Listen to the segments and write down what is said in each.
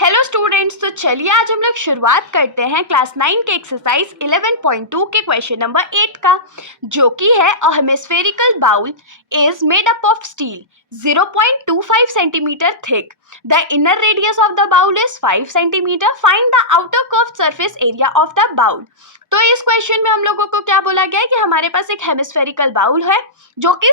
Hello students, तो चलिए आज हम लोग शुरुआत करते हैं क्लास 9 के एक्सरसाइज 11.2 के क्वेश्चन नंबर 8 का, जो कि है a hemispherical bowl is made up of steel 0.25 centimetre thick. The inner radius of the bowl is 5 centimetre. Find the outer curved surface area of the bowl. तो इस question में हम लोगों को क्या बोला गया है कि हमारे पास एक हेमिस्फेरिकल बाउल है जो कि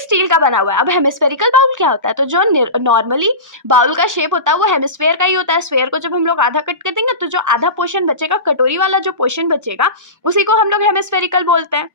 स्टील का बना हुआ है. अब हेमिस्फेरिकल बाउल क्या होता है? तो जो नॉर्मली बाउल का शेप होता है वो हेमिस्फेयर का ही होता है. स्फेयर को जब हम लोग आधा कट कर देंगे तो जो आधा पोर्शन बचेगा, कटोरी वाला जो पोर्शन बचेगा, उसी को हम लोग हेमिस्फेरिकल बोलते हैं.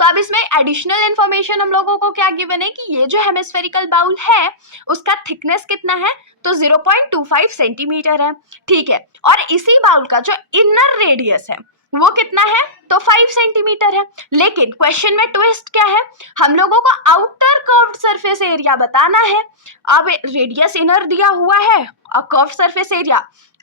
तो अब इसमें एडिशनल इन्फॉर्मेशन हम लोगों को क्या गिवन है कि ये जो हेमिस्फेरिकल बाउल है उसका थिकनेस कितना है, तो 0.25 सेंटीमीटर है. ठीक है. और इसी बाउल का जो इनर रेडियस है वो कितना है, तो 5 सेंटीमीटर है. लेकिन क्वेश्चन में ट्विस्ट क्या है, हम लोगों को आउटर कर्व्ड सरफेस एरिया बताना है. अब रेडियस इनर दिया हुआ है और कर्व्ड सरफेस एरिया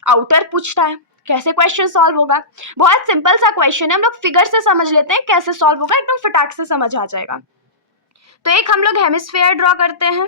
आउटर पूछता है. कैसे क्वेश्चन सॉल्व होगा? बहुत सिंपल सा क्वेश्चन है, हम लोग फिगर से समझ लेते हैं कैसे सॉल्व होगा, एकदम फटाक से समझ आ जाएगा. तो एक हम लोग हेमिस्फेयर ड्रॉ करते हैं.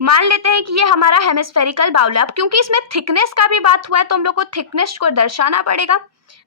मान लेते हैं कि ये हमारा हेमिस्फेरिकल बाउल है. अब क्योंकि इसमें थिकनेस का भी बात हुआ है तो हम लोग को थिकनेस को दर्शाना पड़ेगा,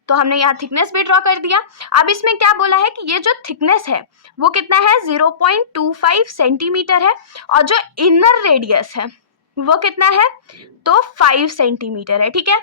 तो हमने यहाँ थिकनेस भी ड्रॉ कर दिया. अब इसमें क्या बोला है कि ये जो थिकनेस है वो कितना है, 0.25 सेंटीमीटर है, और जो इनर रेडियस है वो कितना है, तो 5 सेंटीमीटर है. ठीक है.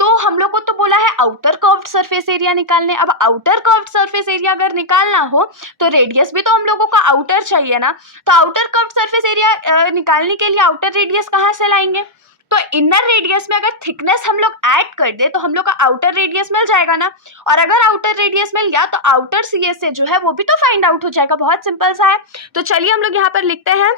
तो हम लोग को तो बोला है आउटर कर्व्ड सरफेस एरिया निकालने. अब आउटर कर्व्ड सरफेस एरिया अगर निकालना हो तो रेडियस भी तो हम लोगों को आउटर चाहिए ना. तो आउटर कर्व्ड सरफेस एरिया निकालने के लिए आउटर रेडियस कहाँ से लाएंगे? तो इनर रेडियस में अगर थिकनेस हम लोग ऐड कर दे तो हम लोग का आउटर रेडियस मिल जाएगा ना. और अगर आउटर रेडियस मिल गया तो आउटर सीएस से जो है वो भी तो फाइंड आउट हो जाएगा. बहुत सिंपल सा है. तो चलिए हम लोग यहाँ पर लिखते हैं.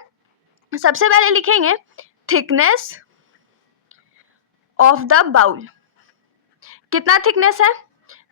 सबसे पहले लिखेंगे थिकनेस ऑफ द बाउल. कितना थिकनेस है,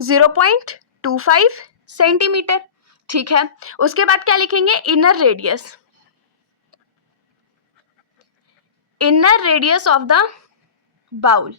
0.25 सेंटीमीटर. ठीक है. उसके बाद क्या लिखेंगे, inner radius. Inner radius of the bowl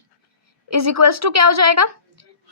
is equals to क्या हो जाएगा,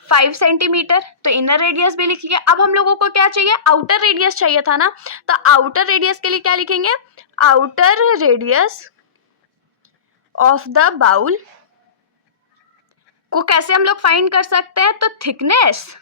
5 सेंटीमीटर. तो इनर रेडियस भी लिख लिया. अब हम लोगों को क्या चाहिए, आउटर रेडियस चाहिए था ना. तो आउटर रेडियस के लिए क्या लिखेंगे, outer radius of the bowl को कैसे हम लोग फाइंड कर सकते हैं, तो thickness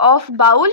of bowl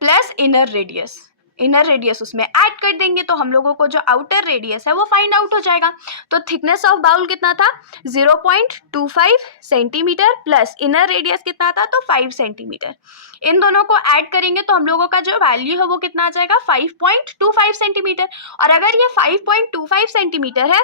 plus inner radius. Inner radius उसमें ऐड कर देंगे तो हम लोगों को जो आउटर रेडियस है वो फाइंड आउट हो जाएगा. तो थिकनेस ऑफ बाउल कितना था, 0.25 सेंटीमीटर प्लस इनर रेडियस कितना था, तो 5 सेंटीमीटर. इन दोनों को ऐड करेंगे तो हम लोगों का जो वैल्यू है वो कितना आ जाएगा, 5.25 सेंटीमीटर. और अगर ये 5.25 सेंटीमीटर है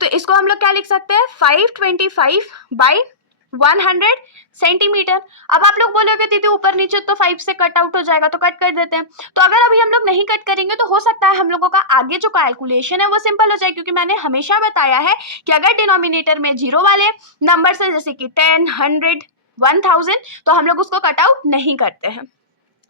तो इसको हम लोग क्या लिख सकते हैं, 525/100 सेंटीमीटर. अब आप लोग बोलोगे दीदी ऊपर नीचे तो 5 से कट आउट हो जाएगा, तो कट कर देते हैं. तो अगर अभी हम लोग नहीं कट करेंगे तो हो सकता है हम लोगों का आगे जो कैलकुलेशन है वो सिंपल हो जाए, क्योंकि मैंने हमेशा बताया है कि अगर डिनोमिनेटर में जीरो वाले नंबर से जैसे कि 10, 100, 1000 तो हम लोग उसको कट आउट नहीं करते हैं.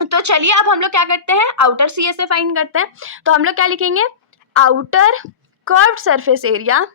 तो चलिए अब हम लोग क्या करते हैं, आउटर सी से फाइंड करते हैं. तो हम लोग क्या लिखेंगे, outer curved surface area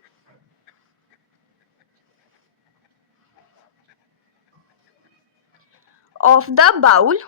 of the bowl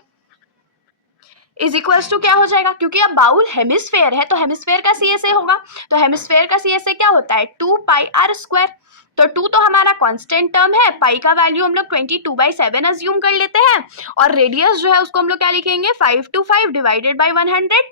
is equals to क्या हो जाएगा, क्योंकि अब बाउल हेमिस्फेयर है तो हेमिस्फेयर का सीएसए होगा. तो हेमिस्फेयर का सीएसए क्या होता है, 2πr². तो 2 तो हमारा कांस्टेंट टर्म है, पाई का वैल्यू हम लोग 22/7 अज्यूम कर लेते हैं, और रेडियस जो है उसको हम लोग क्या लिखेंगे, 5/5 divided by 100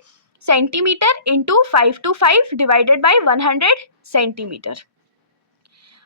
centimetre into 5/5 divided by 100 centimetre.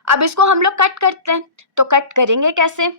अब इसको हम लोग कट करते हैं. तो कट करेंगे कैसे,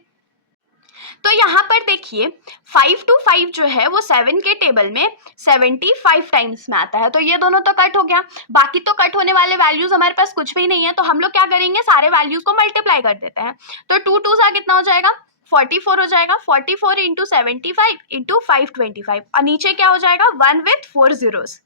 तो यहाँ पर देखिए 5/5 जो है वो 7 के टेबल में 75 टाइम्स में आता है. तो ये दोनों तो कट हो गया. बाकी तो कट होने वाले वैल्यूज हमारे पास कुछ भी नहीं है, तो हम लोग क्या करेंगे, सारे वैल्यूज को मल्टीप्लाई कर देते हैं. तो 2 2 सा कितना हो जाएगा, 44 हो जाएगा. 44 इंटू 75 इंटू 525, और नीचे क्या हो जाएगा, 1 विथ 4 zeros.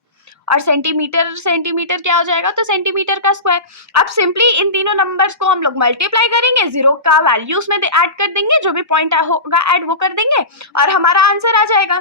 और सेंटीमीटर क्या हो जाएगा, तो सेंटीमीटर का स्क्वायर. अब सिंपली इन तीनों नंबर्स को हम लोग मल्टीप्लाई करेंगे, जीरो का वैल्यूज में ऐड कर देंगे, जो भी पॉइंट होगा ऐड वो कर देंगे और हमारा आंसर आ जाएगा.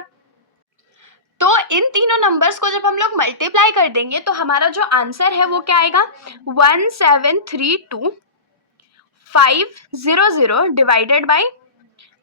तो इन तीनों नंबर्स को जब हम लोग मल्टीप्लाई कर देंगे तो हमारा जो आंसर है वो क्या आएगा, 1732500 डिवाइडेड बाई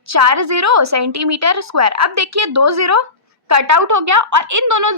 40 सेंटीमीटर स्क्वायर. अब देखिए 2 0 कट आउट हो गया और इन दोनों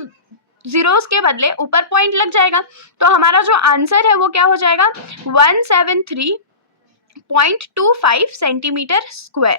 जीरोस के बदले ऊपर पॉइंट लग जाएगा। तो हमारा जो आंसर है वो क्या हो जाएगा 173.25 सेंटीमीटर स्क्वायर।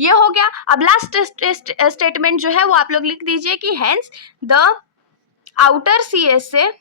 ये हो गया। अब लास्ट स्टेटमेंट जो है वो आप लोग लिख दीजिए कि hence the outer CSA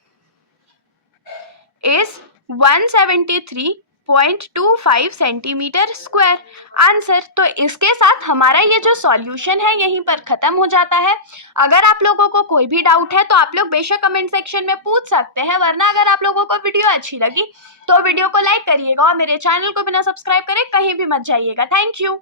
is 173.25 centimetre square answer. तो इसके साथ हमारा ये जो सॉल्यूशन है यहीं पर खत्म हो जाता है। अगर आप लोगों को कोई भी डाउट है तो आप लोग बेशक कमेंट सेक्शन में पूछ सकते हैं, वरना अगर आप लोगों को वीडियो अच्छी लगी तो वीडियो को लाइक करिएगा और मेरे चैनल को बिना सब्सक्राइब करे कहीं भी मत जाइएगा। Thank you.